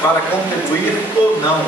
para contribuir ou não,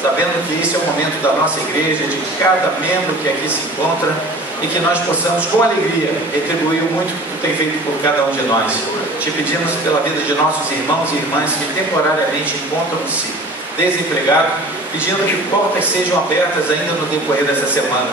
sabendo que esse é o momento da nossa igreja, de cada membro que aqui se encontra, e que nós possamos, com alegria, retribuir o muito que tu tem feito por cada um de nós. Te pedimos pela vida de nossos irmãos e irmãs que temporariamente encontram-se desempregados, pedindo que portas sejam abertas ainda no decorrer dessa semana.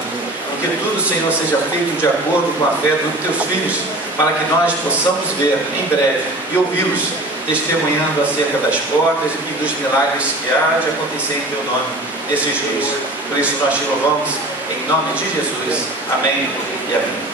Que tudo, Senhor, seja feito de acordo com a fé dos teus filhos, para que nós possamos ver em breve e ouvi-los testemunhando acerca das portas e dos milagres que há de acontecer em teu nome nesses dias. Por isso nós te louvamos em nome de Jesus. Amém e amém.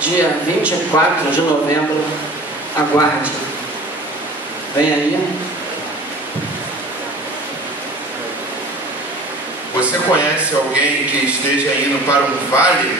Dia 24 de novembro, aguarde. Vem aí. Você conhece alguém que esteja indo para um vale,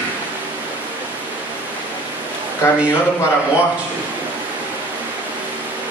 caminhando para a morte,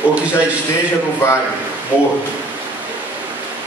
ou que já esteja no vale, morto?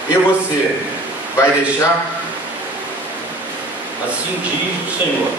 E você, vai deixar? Assim diz o Senhor: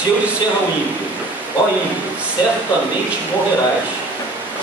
se eu disser ao ímpio, ó ímpio, certamente morrerás,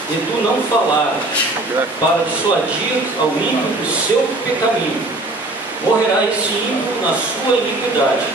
e tu não falares para dissuadir ao ímpio do seu pecamino, morrerá esse ímpio na sua iniquidade,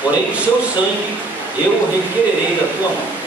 porém o seu sangue eu o requererei da tua mão.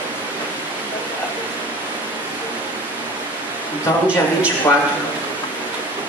Então, no dia 24,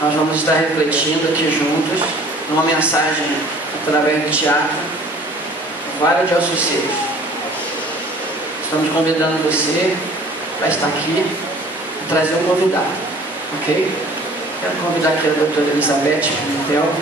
nós vamos estar refletindo aqui juntos, numa mensagem através do teatro, Vale de Ossos Secos. Estamos convidando você para estar aqui e trazer um convidado, ok? Quero convidar aqui a doutora Elizabeth Pimentel.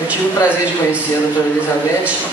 Eu tive o prazer de conhecer a doutora Elizabeth,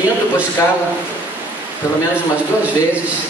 indo buscá-la pelo menos umas 2 vezes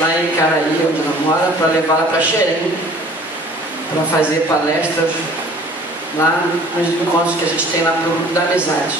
lá em Caraí, onde ela mora, para levá-la para Xerém, para fazer palestras lá nos encontros que a gente tem lá para o Grupo da Amizade.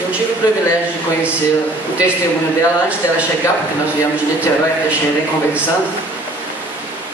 Eu tive o privilégio de conhecer o testemunho dela antes dela chegar, porque nós viemos de Niterói até Xerém conversando,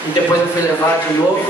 e depois eu fui levá-la de novo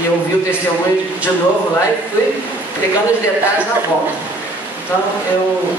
e eu vi o testemunho de novo lá e fui pegando os detalhes na volta. Então eu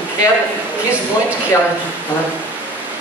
quis muito que ela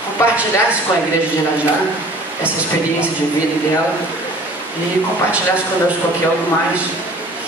compartilhasse com a igreja de Irajá essa experiência de vida dela e compartilhasse conosco aqui algo mais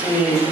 que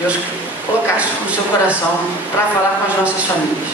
Deus colocasse no seu coração para falar com as nossas famílias.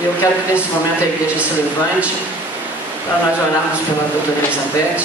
E eu quero que nesse momento a igreja se levante para nós orarmos pela doutora Elizabeth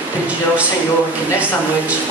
e pedir ao Senhor que nesta noite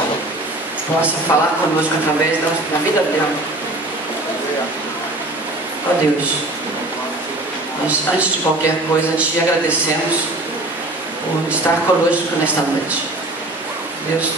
possa falar conosco através da vida dela. Ó Deus, nós, antes de qualquer coisa, te agradecemos por estar conosco nesta noite. Deus,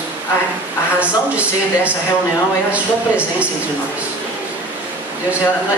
a razão de ser dessa reunião é a sua presença entre nós. Deus,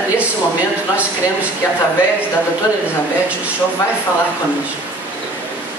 nesse momento nós cremos que através da doutora Elizabeth o Senhor vai falar conosco.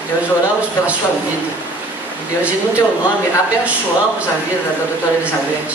Deus, oramos pela sua vida. Deus, e no teu nome abençoamos a vida da doutora Elizabeth.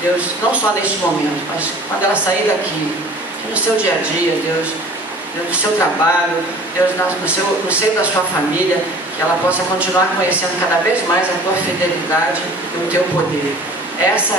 Deus, não só neste momento, mas quando ela sair daqui, no seu dia a dia, Deus, no seu trabalho, Deus, no seio da sua família, que ela possa continuar conhecendo cada vez mais a tua fidelidade e o teu poder. Essa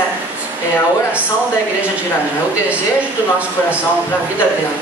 é a oração da igreja de Irajá, é o desejo do nosso coração para a vida dela,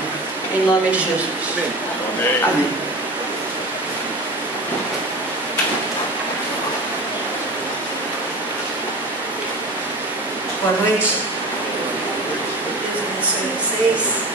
em nome de Jesus. Amém. Amém. Boa noite. Deus abençoe vocês.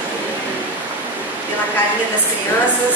Pela carinha das crianças,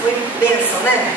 foi bênção, né?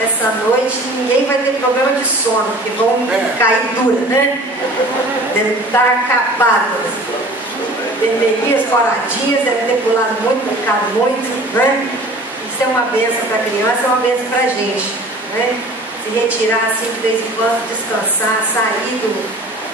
Essa noite ninguém vai ter problema de sono, porque vão cair dura, né? Deve estar acabadas. Vermelhinhas, coradinhas, deve ter pulado muito, brincado muito, né? Isso é uma bênção para a criança, é uma bênção para a gente, né? Se retirar assim de vez em quando, descansar, sair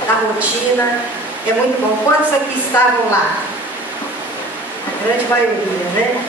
da rotina, é muito bom. Quantos aqui estavam lá? A grande maioria, né?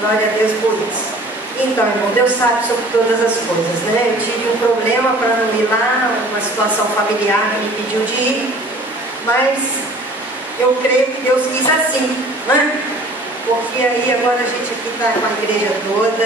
Glória a Deus por isso. Então, irmão, Deus sabe sobre todas as coisas, né? Eu tive um problema para não ir lá, uma situação familiar que me pediu de ir, mas eu creio que Deus quis assim, né? Porque aí agora a gente aqui está com a igreja toda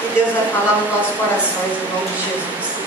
e Deus vai falar nos nossos corações, em nome de Jesus.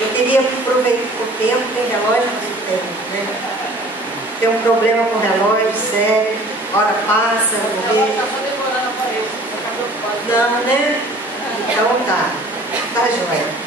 Eu queria aproveitar o tempo, tem relógio? tem, né? Tem um problema com o relógio, sério, hora passa, não vê. Não, né? Então tá joia.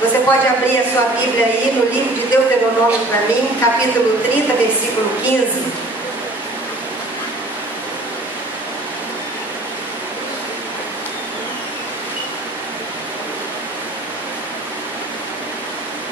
Você pode abrir a sua Bíblia aí no livro de Deuteronômio para mim, capítulo 30, versículo 15.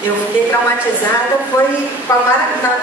Eu fiquei traumatizada, foi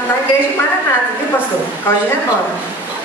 na igreja de Maranata, viu, pastor? Por causa de renova.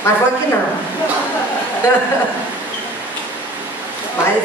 Mas foi aqui não. Mas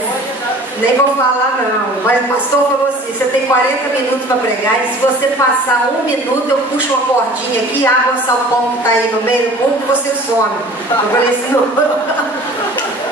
nem vou falar não. Mas o pastor falou assim, você tem 40 minutos para pregar, e se você passar 1 minuto, eu puxo uma cordinha aqui, água, salpão que está aí no meio do público, você some. Eu falei assim, não.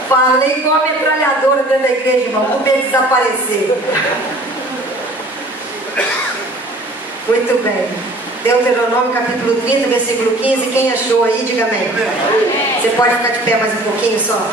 Falei igual a metralhadora dentro da igreja, irmão, com medo de desaparecer. Muito bem. Deuteronômio capítulo 30, versículo 15. Quem achou aí, diga amém. Você pode ficar de pé mais um pouquinho só.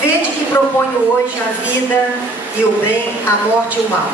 Vede que proponho hoje a vida e o bem, a morte e o mal.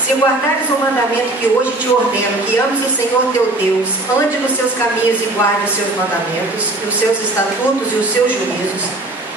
Se guardares o mandamento que hoje te ordeno, que ames o Senhor teu Deus, ande nos seus caminhos e guarde os seus mandamentos, e os seus estatutos e os seus juízos,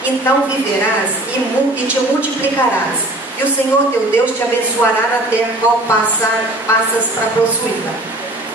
então viverás e te multiplicarás. E o Senhor teu Deus te abençoará na terra qual passas para possuí-la.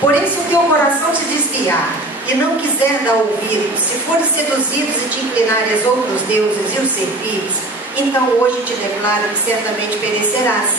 Porém, se o teu coração se desviar e não quiser dar ouvido, se fores seduzidos e te inclinares a outros deuses e os servires, então hoje te declaro que certamente perecerás.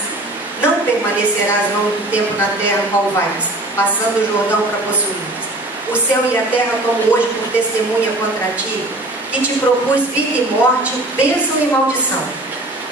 Não permanecerás longo tempo na terra qual vais, passando o Jordão para possuí-las. O céu e a terra tomam hoje por testemunha contra ti, que te propus vida e morte, bênção e maldição.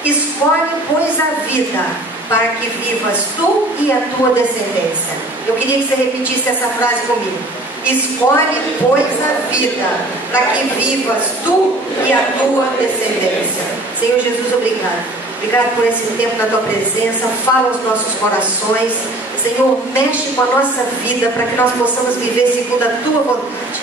Escolhe, pois, a vida, para que vivas tu e a tua descendência. Eu queria que você repetisse essa frase comigo. Escolhe, pois, a vida, para que vivas tu e a tua descendência. Senhor Jesus, obrigado. Obrigado por esse tempo na tua presença. Fala aos nossos corações. Senhor, mexe com a nossa vida, para que nós possamos viver segundo a tua vontade.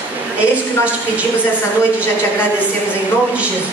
É isso que nós te pedimos essa noite e já te agradecemos em nome de Jesus.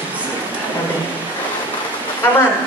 Amém. Amado,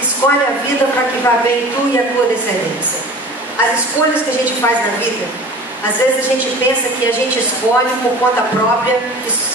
escolhe a vida para que vá bem tu e a tua descendência. As escolhas que a gente faz na vida, às vezes a gente pensa que a gente escolhe por conta própria,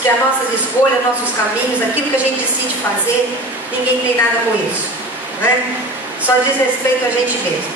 que as nossas escolhas, nossos caminhos, aquilo que a gente decide fazer, ninguém tem nada com isso, né? Só diz respeito a gente mesmo.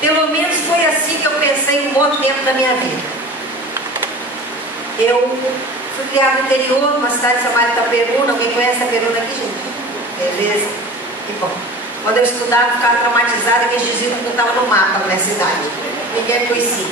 Pelo menos foi assim que eu pensei um bom tempo da minha vida. Eu fui criado no interior, numa cidade chamada Itaperuna. Alguém conhece Itaperuna aqui, gente? Beleza? E bom, quando eu estudava, eu ficava traumatizada que eles diziam que eu estava no mapa da minha cidade. Ninguém conhecia.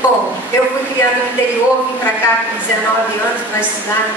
Bom, eu fui criada no interior, vim para cá com 19 anos para estudar.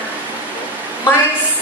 Mas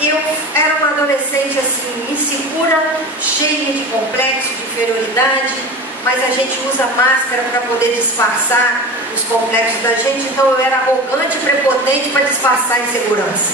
eu era uma adolescente assim, insegura, cheia de complexo, de inferioridade. Mas a gente usa máscara para poder disfarçar os complexos da gente. Então eu era arrogante e prepotente para disfarçar a insegurança,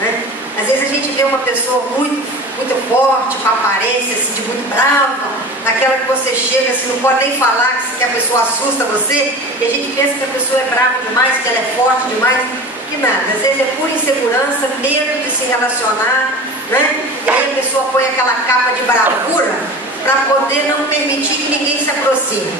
né? Às vezes a gente vê uma pessoa muito forte, com aparência assim, de muito brava, naquela que você chega assim, não pode nem falar, que a pessoa assusta você, e a gente pensa que a pessoa é brava demais, que ela é forte demais, que nada. Às vezes é pura insegurança, medo de se relacionar, né? E aí a pessoa põe aquela capa de bravura para poder não permitir que ninguém se aproxime.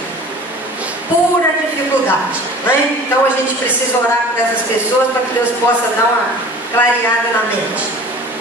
Pura dificuldade, né? Então a gente precisa orar por essas pessoas para que Deus possa dar uma clareada na mente,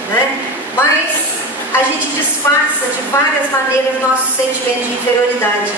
né? Mas a gente disfarça de várias maneiras nossos sentimentos de inferioridade.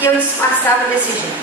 E eu disfarçava desse jeito.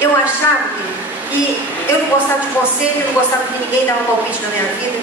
Eu achava que eu não gostava de conselho, eu não gostava que ninguém dava um palpite na minha vida.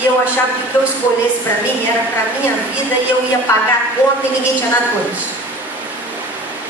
E eu achava que o que eu escolhesse para mim era para a minha vida e eu ia pagar a conta e ninguém tinha nada com isso.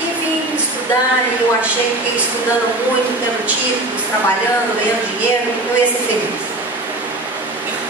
E vim estudar e eu achei que estudando muito, tendo títulos, trabalhando, ganhando dinheiro, eu ia ser feliz.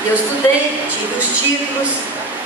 Eu estudei, tive os títulos,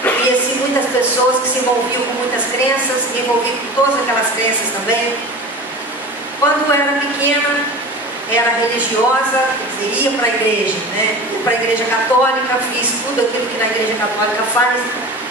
conheci muitas pessoas que se envolviam com muitas crenças, me envolvi com todas aquelas crenças também. Quando eu era pequena, era religiosa, quer dizer, ia para a igreja, né? Ia para a igreja católica, fiz tudo aquilo que na igreja católica faz.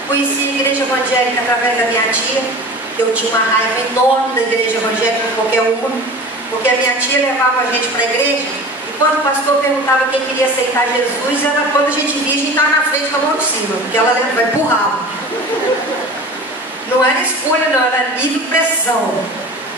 Conheci a igreja evangélica através da minha tia. Eu tinha uma raiva enorme da igreja evangélica, qualquer uma, porque a minha tia levava a gente para a igreja. Quando o pastor perguntava quem queria aceitar Jesus, quando a gente via, a gente estava na frente com a mão de cima, porque ela vai empurrar. Não era escolha, não, era livre pressão.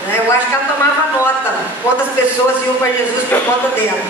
Né? Eu acho que ela tomava nota quantas pessoas iam para Jesus por conta dela.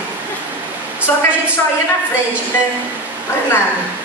Só que a gente só ia na frente, né? Mais nada.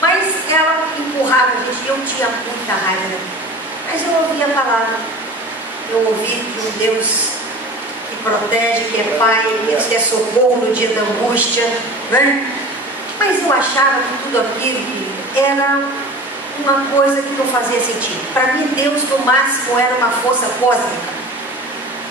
Mas ela empurrava a gente, eu tinha muita raiva, né? Mas eu ouvia a palavra. Eu ouvi de um Deus que protege, que é Pai, que é socorro no dia da angústia, né? Mas eu achava que tudo aquilo era uma coisa que não fazia sentido. Para mim, Deus no máximo era uma força cósmica.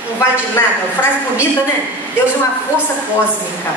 Não vale de nada. Uma frase bonita, né? Deus é uma força cósmica.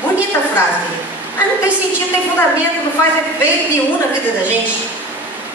Bonita frase. Mas não tem sentido, tem fundamento, não faz efeito nenhum na vida da gente.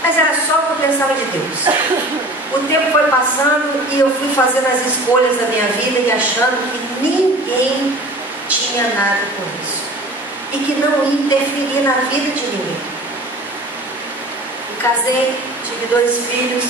Mas era só o que eu pensava de Deus. O tempo foi passando e eu fui fazendo as escolhas da minha vida e achando que ninguém tinha nada com isso. E que não ia interferir na vida de ninguém. Eu casei, tive 2 filhos.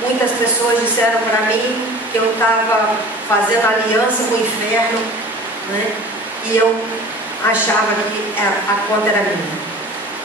Muitas pessoas disseram para mim que eu estava fazendo aliança com o inferno, né? E eu achava que a conta era minha.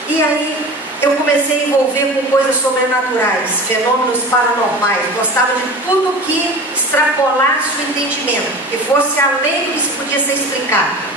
E aí eu comecei a envolver com coisas sobrenaturais, fenômenos paranormais. Gostava de tudo que extrapolasse o entendimento, que fosse além do que podia ser explicado.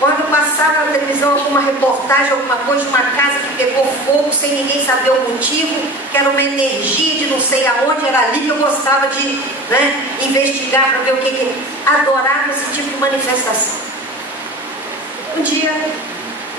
Quando passava na televisão alguma reportagem, alguma coisa de uma casa que pegou fogo sem ninguém saber o motivo, que era uma energia de não sei aonde, era ali, eu gostava de investigar para ver o que adorava esse tipo de manifestação. Um dia,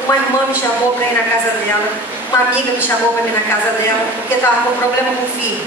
uma irmã me chamou para ir na casa dela, uma amiga me chamou para ir na casa dela, porque estava com problema com o filho.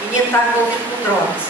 O menino estava envolvido com drogas.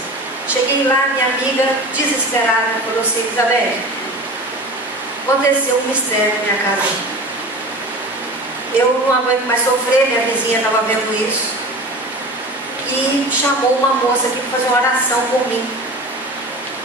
Cheguei lá, minha amiga, desesperada, falou assim: Elizabeth, aconteceu um mistério na minha casa. Eu não aguento mais sofrer, minha vizinha estava vendo isso. E chamou uma moça aqui para fazer uma oração por mim.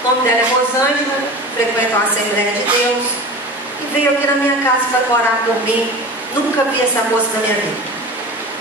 O nome dela é Rosângela, frequenta uma Assembleia de Deus. E veio aqui na minha casa para orar por mim. Nunca vi essa moça na minha vida.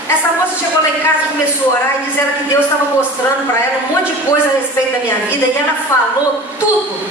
Essa moça chegou lá em casa e começou a orar e dizendo que Deus estava mostrando para ela um monte de coisa a respeito da minha vida. E ela falou tudo,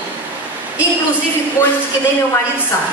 inclusive coisas que nem meu marido sabe.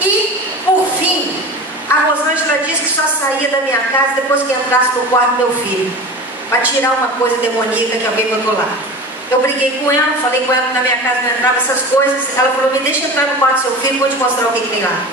E, por fim, a Rosângela disse que só saía da minha casa depois que entrasse no quarto do meu filho, para tirar uma coisa demoníaca que alguém botou lá. Eu briguei com ela, falei com ela que na minha casa não entrava essas coisas. Ela falou: me deixa entrar no quarto do seu filho, vou te mostrar o que tem lá.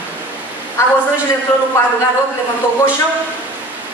A Rosângela entrou no quarto do garoto, levantou o colchão,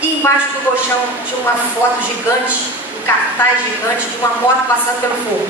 e embaixo do colchão tinha uma foto gigante, um cartaz gigante de uma moto passando pelo fogo.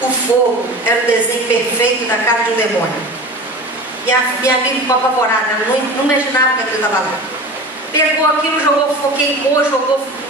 O fogo era o desenho perfeito da cara de um demônio. Minha amiga ficou apavorada, ela não imaginava que aquilo estava lá. Pegou aquilo, jogou, queimou,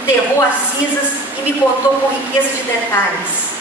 enterrou as cinzas e me contou com riqueza de detalhes.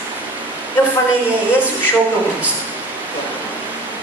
Eu falei: é esse o show que eu gosto.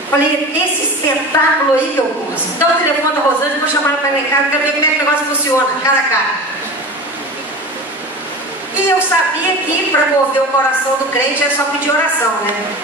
Falei: esse espetáculo aí que eu gosto. Então o telefone da Rosângela, vou chamar ela para ir em casa, quero ver como é que o negócio funciona, cara a cara. E eu sabia que para mover o coração do crente é só pedir oração, né?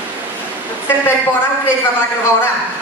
Você pede para orar, o crente vai falar que não vai orar?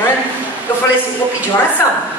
Né? Eu falei assim: vou pedir oração.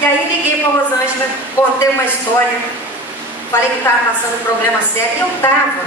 E aí liguei para a Rosângela, contei uma história, falei que estava passando um problema sério. E eu estava,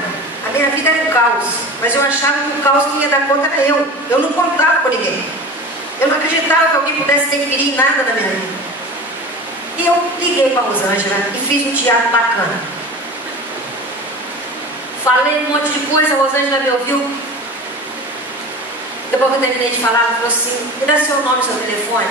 a minha vida era um caos, mas eu achava que o caos que ia dar conta era eu. Eu não contava com ninguém. Eu não acreditava que alguém pudesse interferir em nada na minha vida. E eu liguei para a Rosângela e fiz um teatro bacana. Falei um monte de coisa, a Rosângela me ouviu. Depois que eu terminei de falar, ela falou assim: me dá seu nome e seu telefone.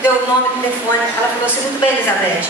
Deu o nome e o telefone. Ela falou assim: muito bem, Elizabeth,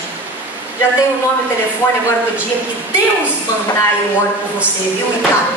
já tenho o nome e o telefone, agora no dia que Deus mandar eu oro por você, viu? E tá.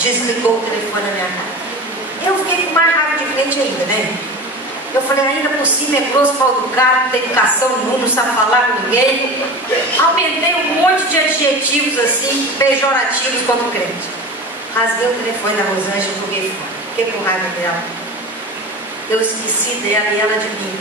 Desligou o telefone na minha cara. Eu fiquei com mais raiva de frente ainda, né? Eu falei: ainda por cima é grosso, mal educado, não tem educação nenhuma, não sabe falar com ninguém. Aumentei um monte de adjetivos assim, pejorativos contra o crente. Rasguei o telefone da Rosângela e joguei fora. Fiquei com raiva dela. Eu esqueci dela e ela de mim.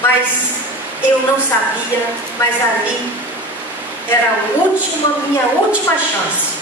Mas eu não sabia, mas ali era a minha última chance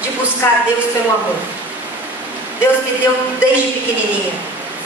de buscar Deus pelo amor. Deus me deu desde pequenininha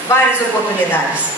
várias oportunidades.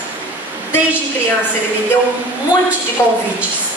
Desde criança Ele me deu um monte de convites,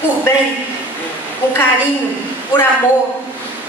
por bem, por carinho, por amor.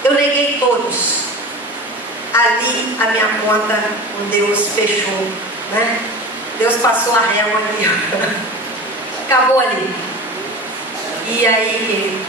Eu neguei todos. Ali a minha conta com Deus fechou, né? Deus passou a régua aqui. Acabou ali. E aí,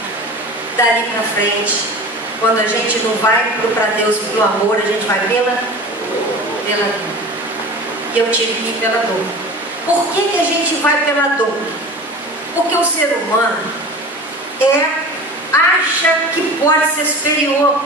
dali para frente, quando a gente não vai para Deus pelo amor, a gente vai pela dor. E eu tive que ir pela dor. Por que a gente vai pela dor? Porque o ser humano acha que pode ser superior,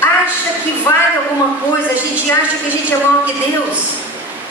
acha que vale alguma coisa, a gente acha que a gente é maior que Deus,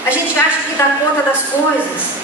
a gente acha que dá conta das coisas.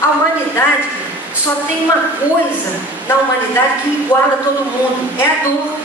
A humanidade só tem uma coisa na humanidade que iguala todo mundo, é a dor.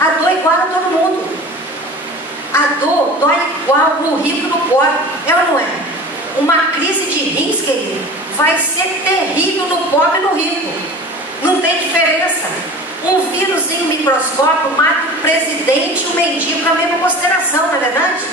A dor iguala todo mundo. A dor dói igual no rico e no pobre, é ou não é? Uma crise de rins, querido, vai ser terrível no pobre e no rico, não tem diferença. Um vírusinho microscópio mata o presidente e o mendigo na mesma consideração, não é verdade?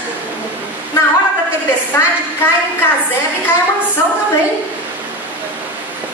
Na hora da tempestade cai o casebre e cai a mansão também.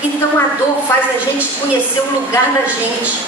Então a dor faz a gente conhecer o lugar da gente,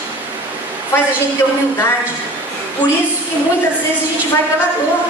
faz a gente ter humildade. Por isso que muitas vezes a gente vai pela dor,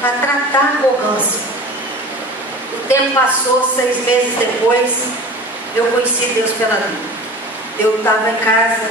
para tratar a arrogância. O tempo passou, 6 meses depois, eu conheci Deus pela dor. Eu estava em casa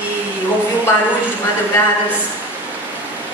e ouvi um barulho de madrugadas,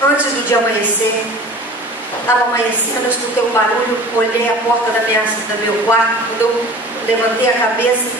antes do dia amanhecer. Estava amanhecendo, eu escutei um barulho, olhei a porta do meu quarto. Quando eu levantei a cabeça,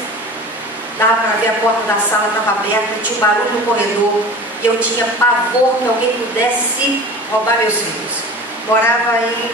dava para ver a porta da sala, estava aberta, tinha um barulho no corredor. E eu tinha pavor que alguém pudesse roubar meus filhos. Morava em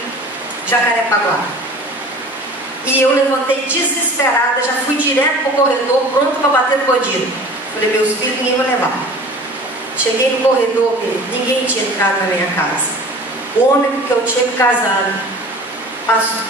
Jacarepaguá. E eu levantei desesperada, já fui direto para o corredor, pronto para bater no bandido. Falei, meus filhos ninguém vai levar. Cheguei no corredor, ninguém tinha entrado na minha casa. O homem que eu tinha casado,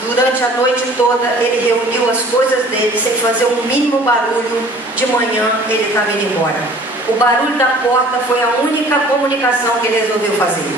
durante a noite toda, ele reuniu as coisas dele, sem fazer um mínimo barulho. De manhã, ele estava indo embora. O barulho da porta foi a única comunicação que ele resolveu fazer.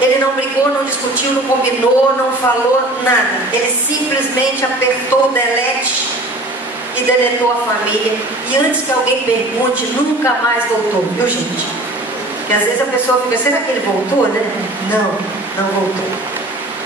Ele não brigou, não discutiu, não combinou, não falou nada. Ele simplesmente apertou o delete e deletou a família. E antes que alguém pergunte, nunca mais voltou, viu, gente? Porque às vezes a pessoa fica, será que ele voltou, né? Não voltou.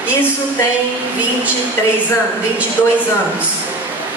Isso tem 23 anos, 22 anos.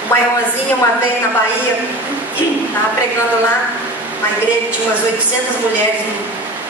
Uma irmãzinha, uma vez na Bahia, estava pregando lá, uma igreja, tinha umas 800 mulheres,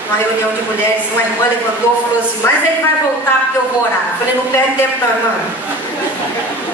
uma reunião de mulheres. Uma irmã levantou e falou assim, mas ele vai voltar porque eu vou orar. Eu falei, não perde tempo não, irmã,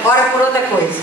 ora por outra coisa.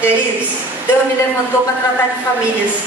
Queridos, Deus me levantou para tratar de famílias,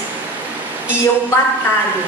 e eu batalho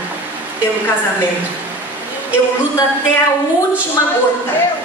pelo casamento. Eu luto até a última gota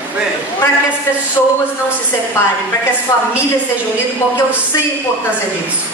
para que as pessoas não se separem, para que as famílias sejam unidas, porque eu sei a importância disso.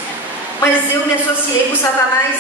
Mas eu me associei com Satanás.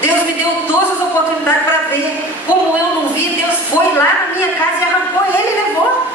Deus me deu todas as oportunidades para ver. Como eu não vi, Deus foi lá na minha casa e arrancou ele e levou.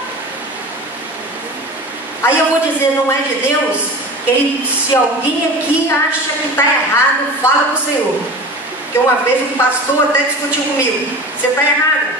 Aí eu vou dizer, não é de Deus? Se alguém aqui acha que está errado, fala para o Senhor. Porque uma vez um pastor até discutiu comigo, você está errado,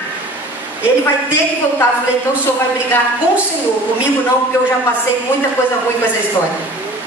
ele vai ter que voltar. Eu falei, então o senhor vai brigar com o Senhor, comigo não, porque eu já passei muita coisa ruim com essa história,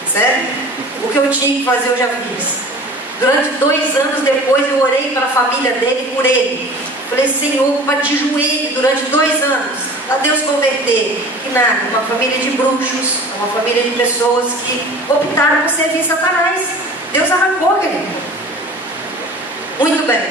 certo? O que eu tinha que fazer eu já fiz. Durante 2 anos depois eu orei pela família dele, por ele. Falei, Senhor, para de joelho durante 2 anos, para Deus converter. Que nada, uma família de bruxos, uma família de pessoas que optaram por servir Satanás. Deus arrancou, querido. Muito bem.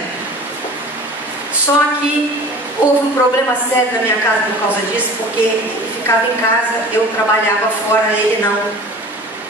Só que houve um problema sério na minha casa por causa disso, porque ele ficava em casa, eu trabalhava fora, ele não.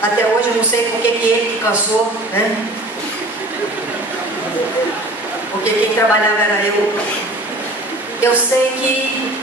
Até hoje eu não sei por que ele cansou, né? Porque quem trabalhava era eu. Eu sei que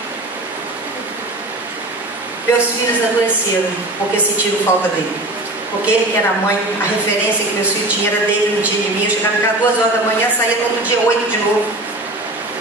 meus filhos adoeceram porque sentiram falta dele. Porque ele que era a mãe, a referência que meus filhos tinham era dele, não tinha de mim. Eu chegava em casa 2 horas da manhã, saía no outro dia 8 de novo,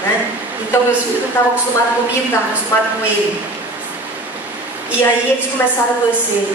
né? Então meus filhos não estavam acostumados comigo, estavam acostumados com ele. E aí eles começaram a adoecer.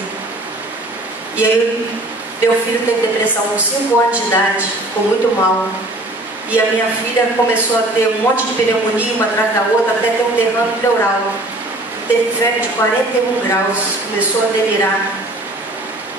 E aí meu filho teve depressão com 5 anos de idade, ficou muito mal. E a minha filha começou a ter um monte de pneumonia, uma atrás da outra, até ter um derrame pleural. Teve febre de 41 graus, começou a delirar.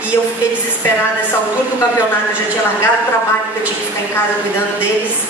E eu fiquei desesperada. Nessa altura do campeonato eu já tinha largado o trabalho, porque eu tinha que ficar em casa cuidando deles.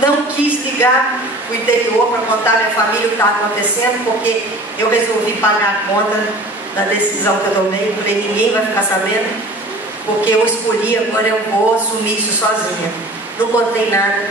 não quis ligar o interior para contar à minha família o que estava acontecendo, porque eu resolvi pagar a conta da decisão que eu tomei. Falei, ninguém vai ficar sabendo, porque eu escolhi, agora eu vou assumir isso sozinha. Não contei nada.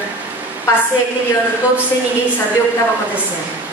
Passei aquele ano todo sem ninguém saber o que estava acontecendo.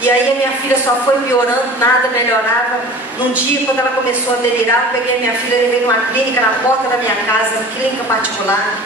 E aí a minha filha só foi piorando, nada melhorava. Num dia, quando ela começou a delirar, eu peguei a minha filha, levei numa clínica na porta da minha casa, clínica particular,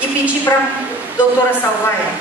e pedi para a doutora salvar ela.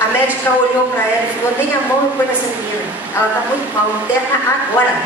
A médica olhou para ela e falou, nem a mão eu ponho nessa menina, ela está muito mal, interna agora.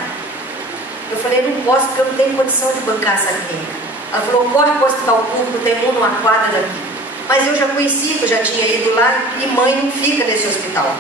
Eu falei, não posso, porque eu não tenho condição de bancar essa clínica. Ela falou, corre para o hospital público, tem um numa quadra daqui. Mas eu já conheci, eu já tinha ido lá, e mãe não fica nesse hospital.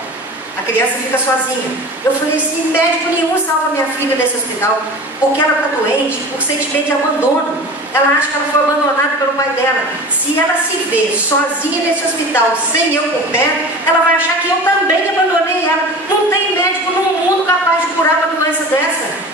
A criança fica sozinha. Eu falei assim, médico nenhum salva minha filha nesse hospital, porque ela está doente por sentimento de abandono. Ela acha que ela foi abandonada pelo pai dela. Se ela se vê sozinha nesse hospital, sem eu por perto, ela vai achar que eu também abandonei ela. Não tem médico no mundo capaz de curar uma doença dessa.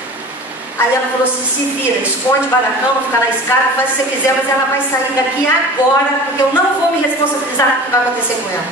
Aí ela falou assim, se vira, esconde debaixo da cama, fica na escada, faz o que você quiser, mas ela vai sair daqui agora, porque eu não vou me responsabilizar do que vai acontecer com ela.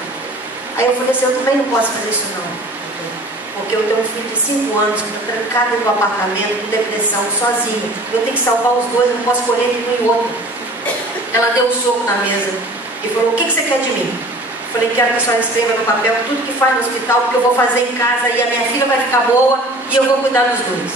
Aí eu falei assim, eu também não posso fazer isso não, porque eu tenho um filho de 5 anos que está trancado dentro do apartamento, com depressão, sozinho. Eu tenho que salvar os dois, eu não posso correr de um e outro. Ela deu um soco na mesa e falou, o que você quer de mim? Eu falei, quero que a senhora escreva no papel tudo que faz no hospital, porque eu vou fazer em casa e a minha filha vai ficar boa e eu vou cuidar dos dois.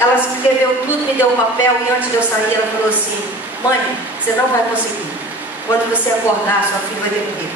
Ela escreveu tudo, me deu o papel e antes de eu sair ela falou assim, mãe, você não vai conseguir. Quando você acordar, sua filha vai ter comigo,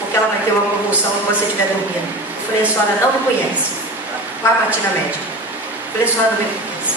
porque ela vai ter uma convulsão quando você estiver dormindo. Eu falei, a senhora não me conhece. Vai bater na médica. Eu falei, a senhora não me conhece.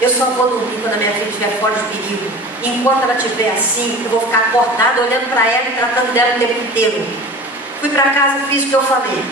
Eu só vou dormir quando a minha filha estiver fora de perigo. Enquanto ela estiver assim, eu vou ficar acordada, olhando para ela e tratando dela o tempo inteiro. Fui para casa, fiz o que eu falei.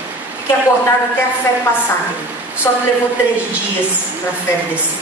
Fiquei acordada até a febre passar. Só que levou 3 dias para a febre descer.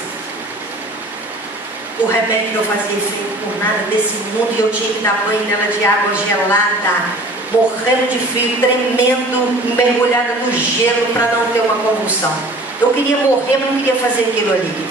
O remédio não fazia efeito por nada desse mundo e eu tinha que dar banho nela de água gelada, morrendo de frio, tremendo, mergulhada no gelo para não ter uma convulsão. Eu queria morrer, mas não queria fazer aquilo ali.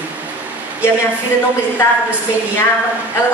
E a minha filha não gritava, não esperneava,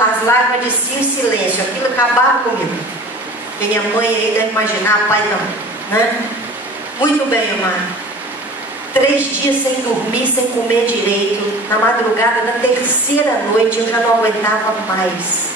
as lágrimas desciam em silêncio, aquilo acabava comigo. E minha mãe ainda imaginar, pai não, né? Muito bem, amado. 3 dias sem dormir, sem comer direito. Na madrugada da 3ª noite eu já não aguentava mais.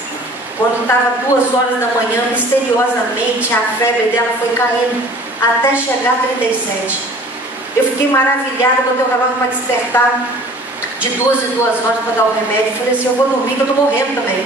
Quando estava 2 horas da manhã, misteriosamente a febre dela foi caindo até chegar a 37. Eu fiquei maravilhada quando eu relógio para despertar de 2 em 2 horas para dar o remédio. Falei assim, eu vou dormir que eu estou morrendo também.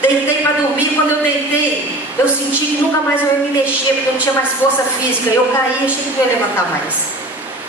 Deitei para dormir, quando eu deitei, eu senti que nunca mais eu ia me mexer, porque eu não tinha mais força física. Eu caí e achei que não ia levantar mais.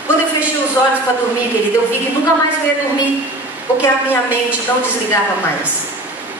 Quando eu fechei os olhos para dormir, querida, eu vi que nunca mais eu ia dormir, porque a minha mente não desligava mais.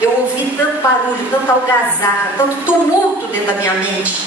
Eu ouvi tanto barulho, tanta algazarra, tanto tumulto dentro da minha mente,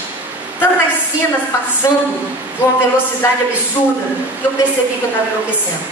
tantas cenas passando de uma velocidade absurda, que eu percebi que eu estava enlouquecendo.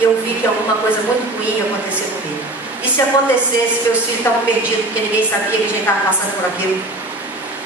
Eu vi que alguma coisa muito ruim ia acontecer comigo. E se acontecesse, meus filhos estavam perdidos, porque ninguém sabia que a gente estava passando por aquilo.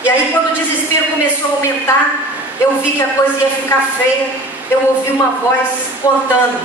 E aí, quando o desespero começou a aumentar, eu vi que a coisa ia ficar feia. Eu ouvi uma voz contando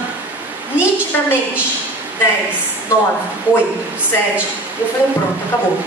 nitidamente: 10, 9, 8, 7. Eu falei, pronto, acabou.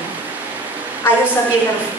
Aí eu sabia que era o fim.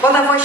Quando a voz